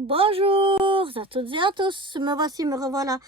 Bonjour à toutes et à tous, me revoilà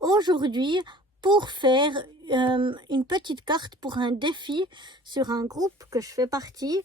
aujourd'hui pour faire une petite carte pour un défi sur un groupe que je fais partie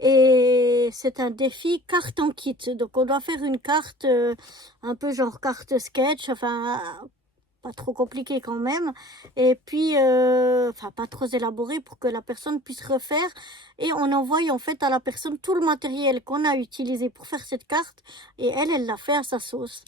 et c'est un défi carte en kit. Donc on doit faire une carte un peu genre carte sketch, enfin pas trop compliqué quand même, et puis enfin pas trop élaboré pour que la personne puisse refaire, et on envoie en fait à la personne tout le matériel qu'on a utilisé pour faire cette carte, et elle l'a fait à sa sauce.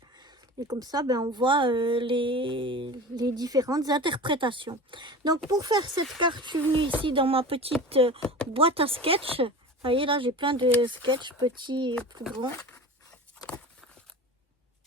Et comme ça, ben, on voit les différentes interprétations. Donc pour faire cette carte, je suis venue ici dans ma petite boîte à sketch. Vous voyez là, j'ai plein de sketchs, petits et plus grands.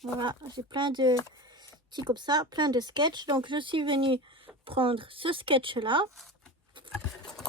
Voilà, j'ai plein de comme ça, plein de sketchs. Donc je suis venue prendre ce sketch là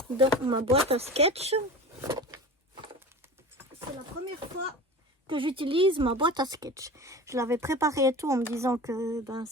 dans ma boîte à sketch. C'est la première fois que j'utilise ma boîte à sketch. Je l'avais préparé et tout en me disant que ben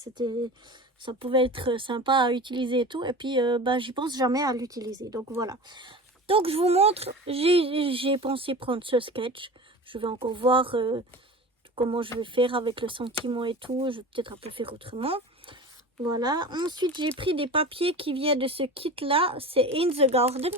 ça pouvait être sympa à utiliser et tout, et puis ben j'y pense jamais à l'utiliser. Donc voilà, donc je vous montre, j'ai pensé prendre ce sketch. Je vais encore voir comment je vais faire avec le sentiment et tout. Je vais peut-être un peu faire autrement. Voilà. Ensuite, j'ai pris des papiers qui viennent de ce kit-là. C'est In the Garden.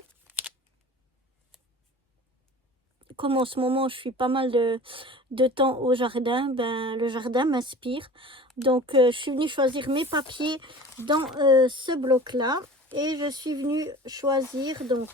Comme en ce moment, je suis pas mal de temps au jardin, ben, le jardin m'inspire. Donc, je suis venue choisir mes papiers dans ce bloc-là. Et je suis venue choisir, donc,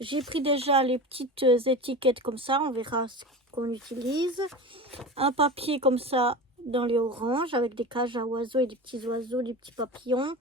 j'ai pris déjà les petites étiquettes comme ça. On verra ce qu'on utilise. Un papier comme ça dans les oranges avec des cages à oiseaux et des petits oiseaux, des petits papillons.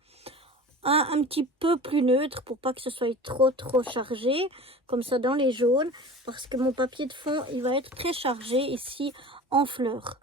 Un petit peu plus neutre pour pas que ce soit trop chargé, comme ça dans les jaunes, parce que mon papier de fond il va être très chargé ici en fleurs.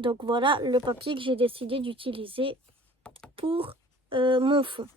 Donc voilà le papier que j'ai décidé d'utiliser pour mon fond.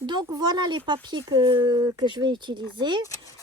Donc voilà les papiers que je vais utiliser.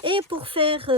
Et pour faire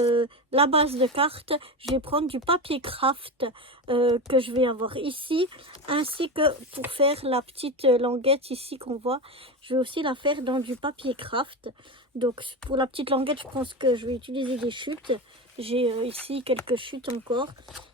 la base de carte, je vais prendre du papier craft que je vais avoir ici. Ainsi que pour faire la petite languette ici qu'on voit, je vais aussi la faire dans du papier craft. Donc pour la petite languette, je pense que je vais utiliser des chutes. J'ai ici quelques chutes encore.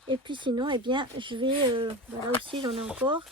Et puis sinon, eh bien, je vais, là aussi j'en ai encore.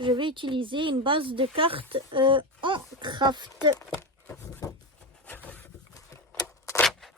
Je vais utiliser une base de cartes en craft.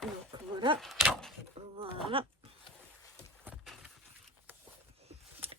Donc voilà, voilà.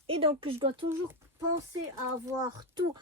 Et donc je dois toujours penser à avoir tout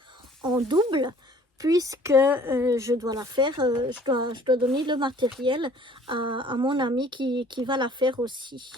en double, puisque je dois la faire, je dois donner le matériel à mon ami qui va la faire aussi.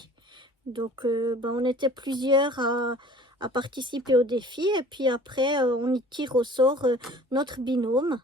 Donc ben, on était plusieurs à participer au défi, et puis après on y tire au sort notre binôme.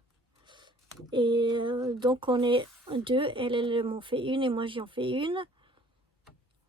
Et donc on est deux, elle m'en fait une et moi j'en fais une.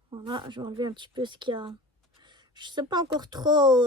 Voilà, je vais enlever un petit peu ce qu'il y a. Je sais pas encore trop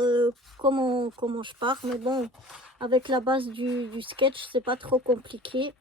comment je pars, mais bon, avec la base du sketch, c'est pas trop compliqué.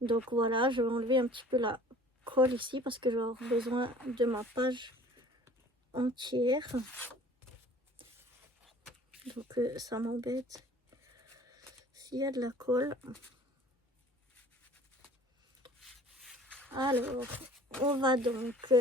Donc voilà, je vais enlever un petit peu la colle ici parce que je vais avoir besoin de ma page entière. Donc ça m'embête s'il y a de la colle. Alors, on va donc,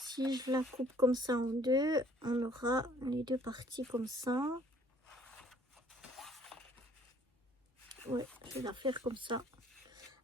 si je la coupe comme ça en deux, on aura les deux parties comme ça. Ouais, je vais la faire comme ça.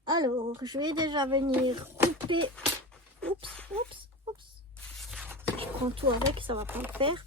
Alors, je vais déjà venir couper. Oups. Je prends tout avec, ça va pas le faire.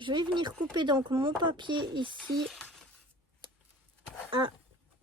Je vais venir couper donc mon papier ici à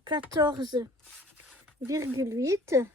14,8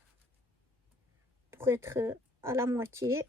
pour être à la moitié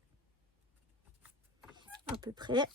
à peu près.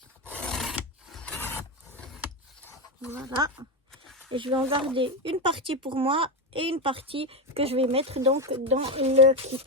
Voilà. Et je vais en garder une partie pour moi et une partie que je vais mettre donc dans le kit.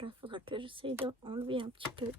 Il faudra que j'essaye d'enlever un petit peu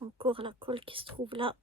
encore la colle qui se trouve là.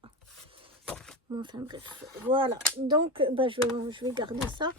Enfin bref, voilà. Donc bah, je vais garder ça.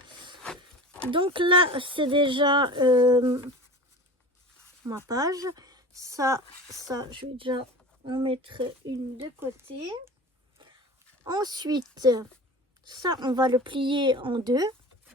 Donc là, c'est déjà ma page. Ça, je vais déjà en mettre une de côté. Ensuite, ça, on va le plier en deux.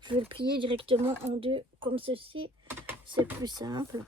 Je vais le plier directement en deux comme ceci. C'est plus simple.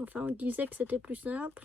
Enfin, on disait que c'était plus simple.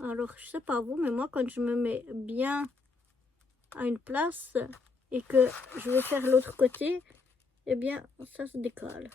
Alors, je sais pas vous, mais moi, quand je me mets bien à une place et que je vais faire l'autre côté, eh bien, ça se décale.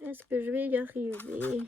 Est-ce que je vais y arriver?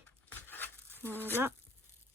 Voilà.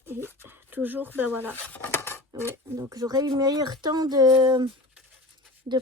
Et toujours, ben voilà. Ouais, donc j'aurais eu meilleur temps de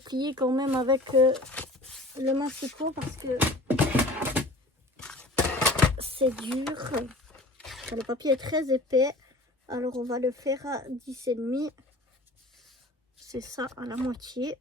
plier quand même avec le massicot parce que c'est dur. Le papier est très épais. Alors on va le faire à 10,5. C'est ça, à la moitié.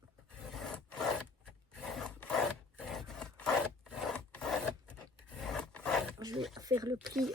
Je vais faire le pli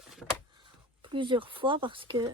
plusieurs fois parce que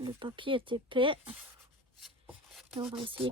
le papier est épais. Et on va essayer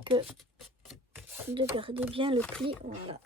de garder bien le pli. Voilà.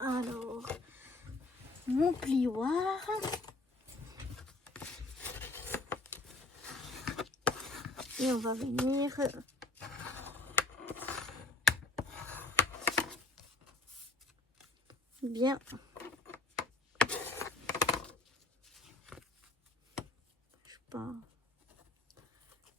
Alors, mon plioir. Et on va venir bien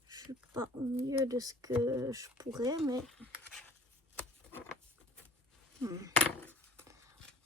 je suis pas au mieux de ce que je pourrais, mais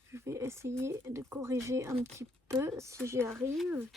je vais essayer de corriger un petit peu si j'y arrive.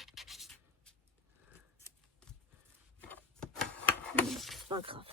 C'est pas grave,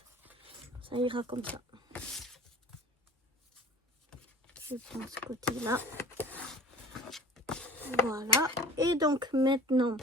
ça ira comme ça. Je prends ce côté-là. Voilà. Et donc maintenant,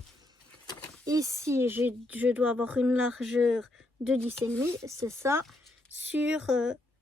ici, je dois avoir une largeur de 10,5, c'est ça, sur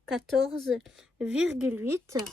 14,8.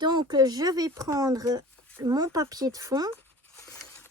Donc, je vais prendre mon papier de fond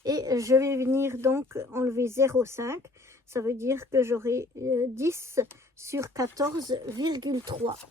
et je vais venir donc enlever 0,5. Ça veut dire que j'aurai 10 sur 14,3.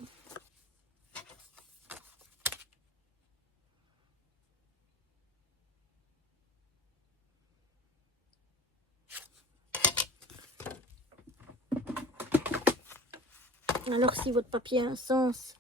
Alors, si votre papier a un sens,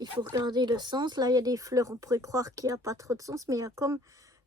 il faut regarder le sens. Là, il y a des fleurs, on pourrait croire qu'il n'y a pas trop de sens, mais il y a comme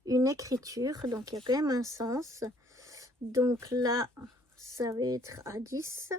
une écriture, donc il y a quand même un sens. Donc là, ça va être à 10.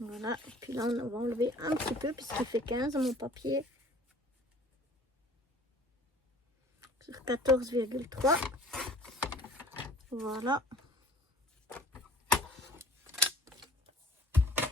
Voilà, et puis là, on va enlever un petit peu puisqu'il fait 15 mon papier. Sur 14,3. Voilà.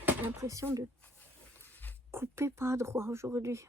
J'ai l'impression de couper pas droit aujourd'hui.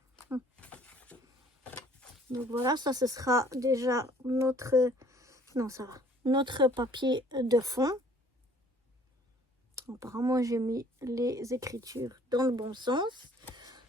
Donc voilà, ça ce sera déjà notre... Non, ça va. Notre papier de fond. Apparemment, j'ai mis les écritures dans le bon sens.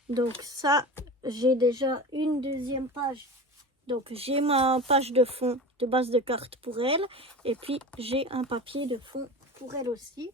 Donc ça, j'ai déjà une deuxième page. Donc j'ai ma page de fond de base de carte pour elle. Et puis j'ai un papier de fond pour elle aussi.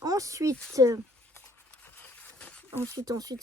Ensuite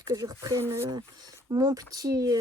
que je reprenne mon petit...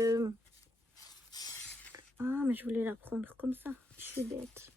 Ah, mais je voulais la prendre comme ça. Je suis bête.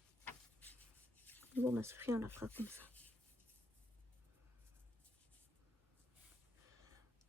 Bon, ma Sophie, on la fera comme ça.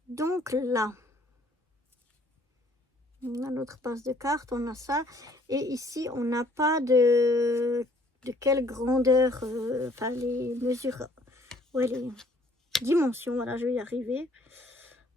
Donc là, on a notre base de carte, on a ça. Et ici, on n'a pas de quelle grandeur, enfin les mesures, ouais, les dimensions, voilà, je vais y arriver.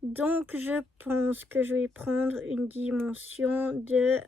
Donc, je pense que je vais prendre une dimension de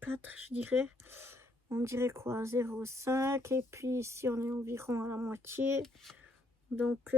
4, je dirais. On dirait quoi, 0,5. Et puis ici, on est environ à la moitié. Donc,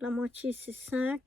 la moitié, c'est 5.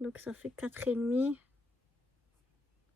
Donc, ça fait 4,5.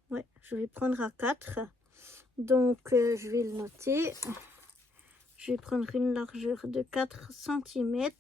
Ouais, je vais prendre à 4. Donc, je vais le noter. Je vais prendre une largeur de 4 cm.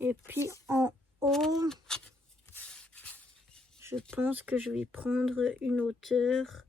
Et puis, en haut, je pense que je vais prendre une hauteur.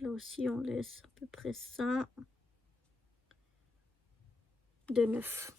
Là aussi, on laisse à peu près ça. De 9.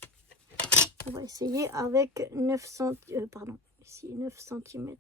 On va essayer avec 9 cm. Pardon, ici 9 cm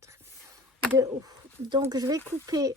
de haut. Donc, je vais couper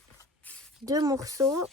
2 morceaux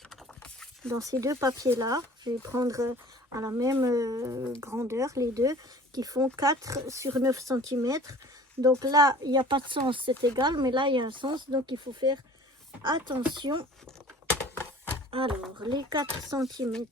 dans ces 2 papiers-là. Je vais prendre à la même grandeur, les deux, qui font 4 sur 9 cm. Donc là, il n'y a pas de sens, c'est égal, mais là, il y a un sens, donc il faut faire attention. Alors, les 4 cm,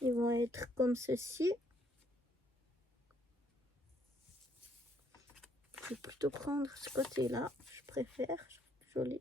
ils vont être comme ceci. Je vais plutôt prendre ce côté-là, je préfère, joli.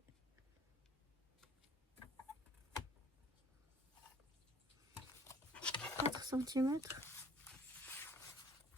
cm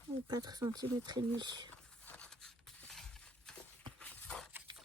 ou 4 cm et demi.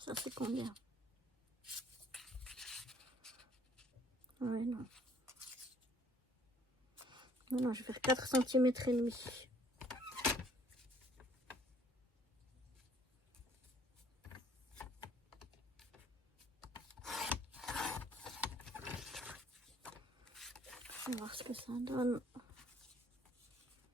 Ça c'est combien? Ouais, non. Non, je vais faire 4 cm et demi. On va voir ce que ça donne.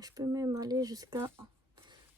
Je peux même aller jusqu'à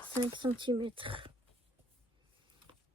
5 cm.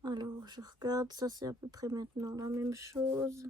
Alors, je regarde, ça c'est à peu près maintenant la même chose.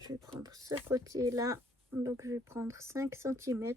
Je vais prendre ce côté-là, donc je vais prendre 5 cm.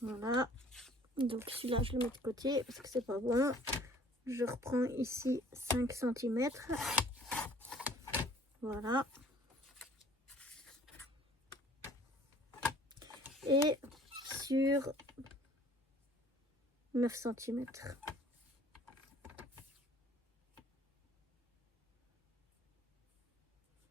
Voilà, donc celui-là je le mets de côté parce que c'est pas bon. Je reprends ici 5 cm. Voilà. Et sur 9 cm.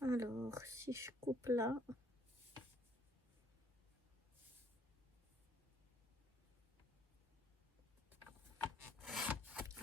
Alors, si je coupe là,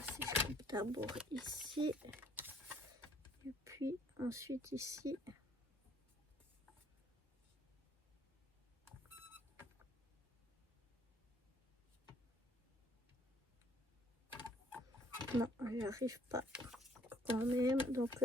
si je coupe d'abord ici, et puis ensuite ici. Non, j'arrive pas quand même, donc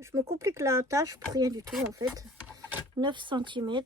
je me complique la tâche pour rien du tout en fait. 9 cm.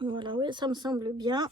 Voilà, oui, ça me semble bien.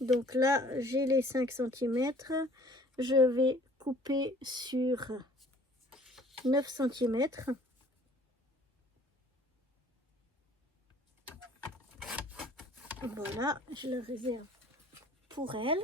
Donc là, j'ai les 5 cm. Je vais couper sur 9 cm. Voilà, je le réserve pour elle.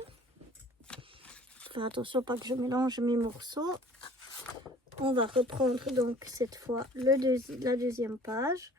Faire attention pas que je mélange mes morceaux. On va reprendre donc cette fois la deuxième page.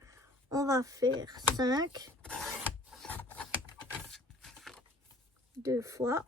On va faire 5 deux fois.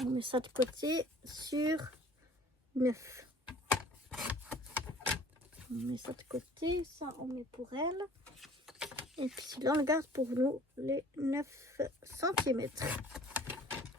On met ça de côté sur 9. On met ça de côté, ça on met pour elle. Et puis là on le garde pour nous les 9 cm.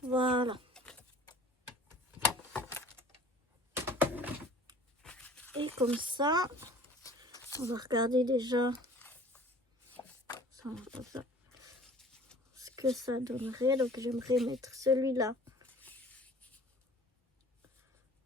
Voilà. Et comme ça, on va regarder déjà ce que ça donnerait. Donc j'aimerais mettre celui-là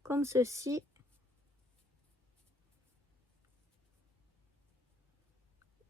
comme ceci.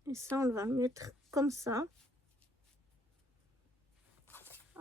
Et ça, on va le mettre comme ça.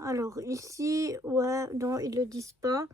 Alors ici, ouais, non, ils le disent pas.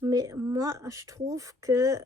Mais moi, je trouve que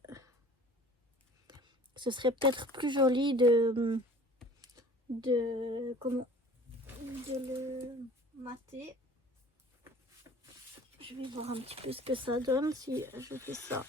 ce serait peut-être plus joli de le mater. Je vais voir un petit peu ce que ça donne si je fais ça.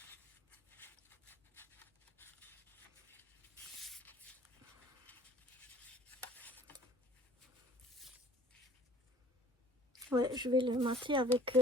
Ouais, je vais le mater avec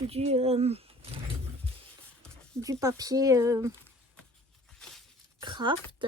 du papier craft.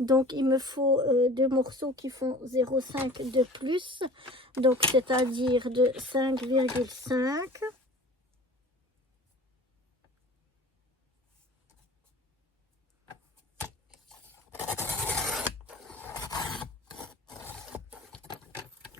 Donc il me faut deux morceaux qui font 0,5 de plus, donc c'est-à-dire de 5,5.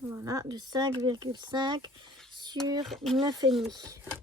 Voilà, de 5,5 sur 9,5.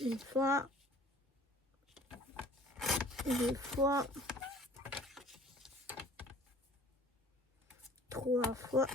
Une fois, deux fois, trois fois.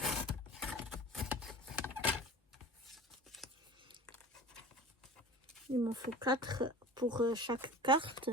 Il m'en faut 4 pour chaque carte.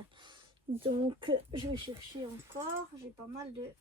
Donc, je vais chercher encore. J'ai pas mal de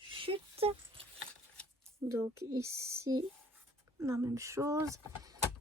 chutes. Donc, ici, la même chose.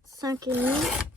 5,5.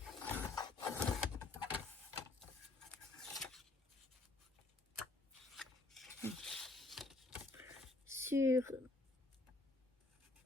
Sur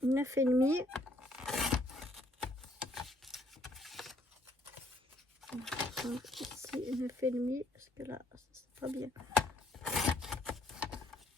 9,5. Donc, ici, 9,5. Parce que là, c'est pas bien.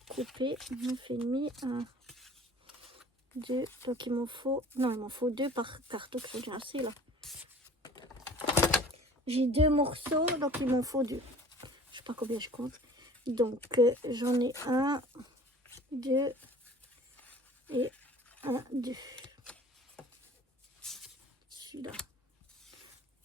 Couper 9,5. 1, 2. Donc, il m'en faut... Non, il m'en faut 2 par carte. Donc, j'ai assez là. J'ai 2 morceaux, donc il m'en faut 2. Je sais pas combien je compte. Donc, j'en ai 1, 2 et 1, 2. Celui-là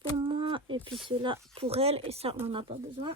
pour moi et puis celui-là pour elle. Et ça, on n'en a pas besoin.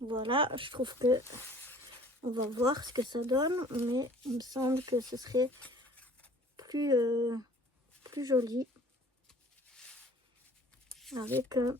Voilà, je trouve que on va voir ce que ça donne. Mais il me semble que ce serait plus joli avec un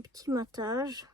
petit matage.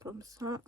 Comme ça.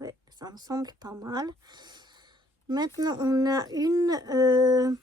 Ouais, ça me semble pas mal. Maintenant, on a une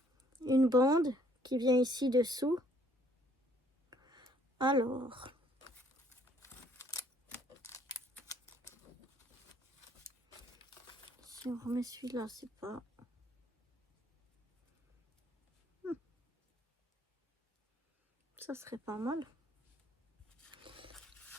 bande qui vient ici dessous. Alors, si on remet celui-là, c'est pas... Ça serait pas mal.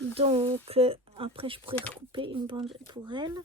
Donc, après, je pourrais recouper une bande pour elle.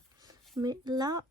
Mais là,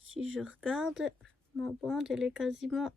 si je regarde, ma bande, elle est quasiment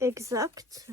exacte.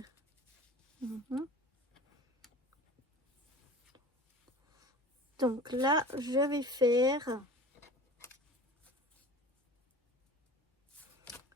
Donc là, je vais faire...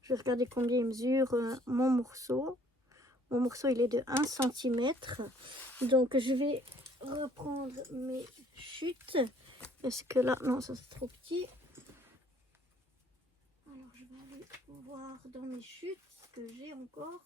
Je vais regarder combien il mesure mon morceau. Mon morceau, il est de 1 cm. Donc, je vais reprendre mes chutes. Est-ce que là... Non, ça c'est trop petit. Alors, je vais aller voir dans mes chutes ce que j'ai encore.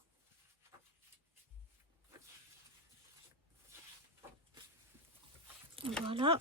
Voilà.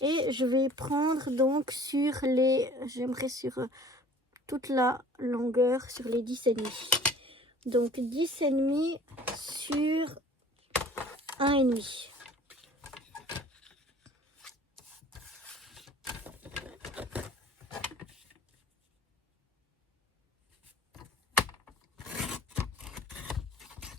Et je vais prendre donc sur les... J'aimerais sur toute la longueur, sur les 10,5. Donc 10,5 sur 1,5.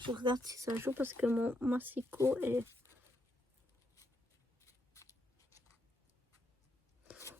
Je regarde si ça joue parce que mon massicot est...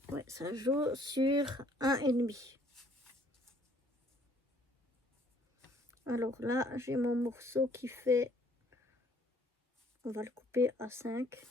Ouais, ça joue sur 1,5. Alors là, j'ai mon morceau qui fait... On va le couper à 5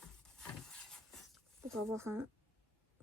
pour avoir un...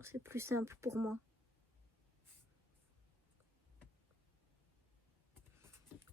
C'est plus simple pour moi.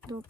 Donc,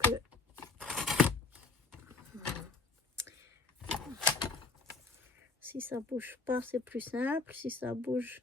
si ça bouge pas, c'est plus simple. Si ça bouge,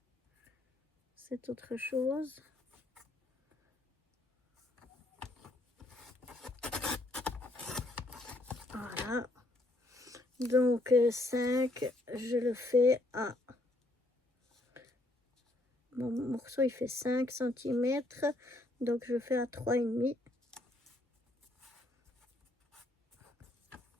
c'est autre chose. Voilà. Donc 5, je le fais à mon morceau il fait 5 cm, donc je fais à 3,5.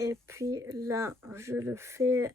Et puis là, je le fais.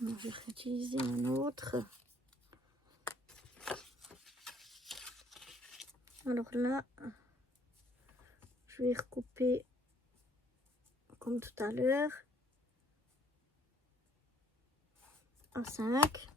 Je vais utiliser un autre. Alors là, je vais recouper comme tout à l'heure à 5.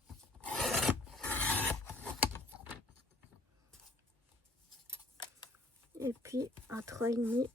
Et puis à 3,5.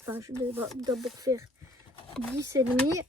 Enfin, je vais d'abord faire 10,5.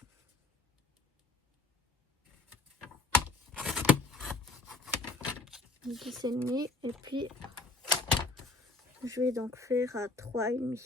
Et puis je vais donc faire à 3,5,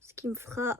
ce qui me fera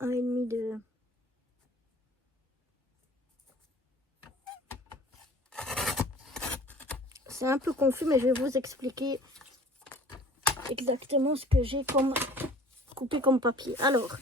1,5 de... C'est un peu confus, mais je vais vous expliquer exactement ce que j'ai comme coupé comme papier. Alors,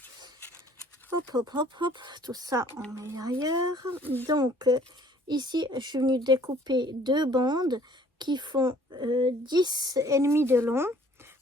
hop, hop, hop, hop, tout ça on met ailleurs. Donc, ici, je suis venue découper 2 bandes qui font 10,5 de long.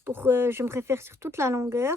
Je me préfère sur toute la longueur.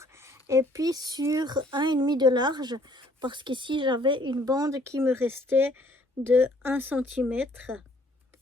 Et puis sur 1,5 de large. Parce qu'ici, j'avais une bande qui me restait de 1 cm.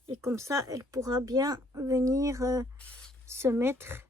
Et comme ça, elle pourra bien venir se mettre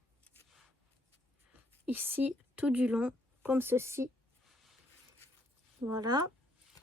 ici tout du long, comme ceci. Voilà.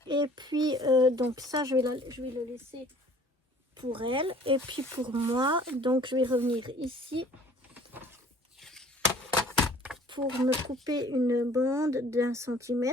Et puis, donc ça, je vais le laisser pour elle. Et puis pour moi, donc je vais revenir ici pour me couper une bande d'1 cm.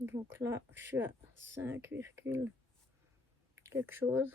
Donc là, je suis à 5, quelque chose.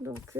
Donc,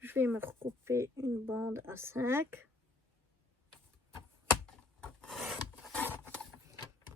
je vais me recouper une bande à 5.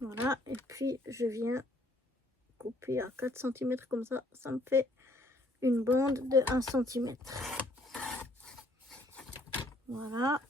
Voilà, et puis je viens couper à 4 cm comme ça, ça me fait une bande de 1 cm. Voilà.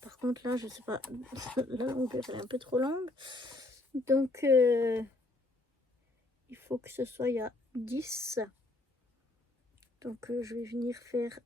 Par contre là, je sais pas, la longueur est un peu trop longue. Donc, il faut que ce soit à 10. Donc, je vais venir faire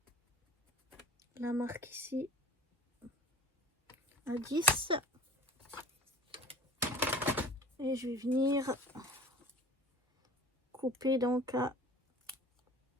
la marque ici à 10. Et je vais venir couper donc à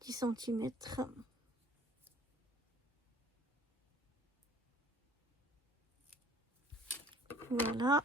10 cm. Voilà.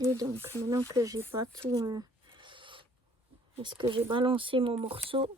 Et donc maintenant que j'ai pas tout, est-ce que j'ai balancé mon morceau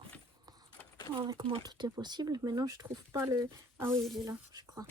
avec moi, tout est possible. Maintenant je trouve pas le... Ah oui, il est là, je crois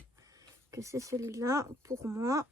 que c'est celui-là pour moi.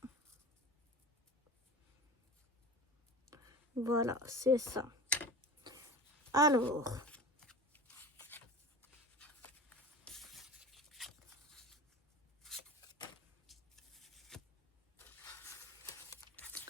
Voilà, c'est ça. Alors,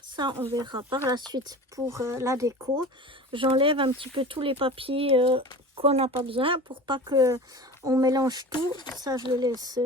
ça on verra par la suite pour la déco. J'enlève un petit peu tous les papiers qu'on n'a pas besoin pour pas que on mélange tout. Ça je le laisse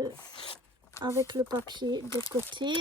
avec le papier de côté.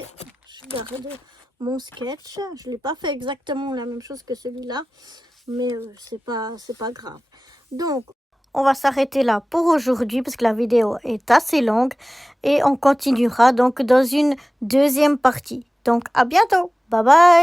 Je garde mon sketch. Je l'ai pas fait exactement la même chose que celui-là, mais c'est pas grave. Donc on va s'arrêter là pour aujourd'hui parce que la vidéo est assez longue et on continuera donc dans une deuxième partie. Donc à bientôt. Bye bye.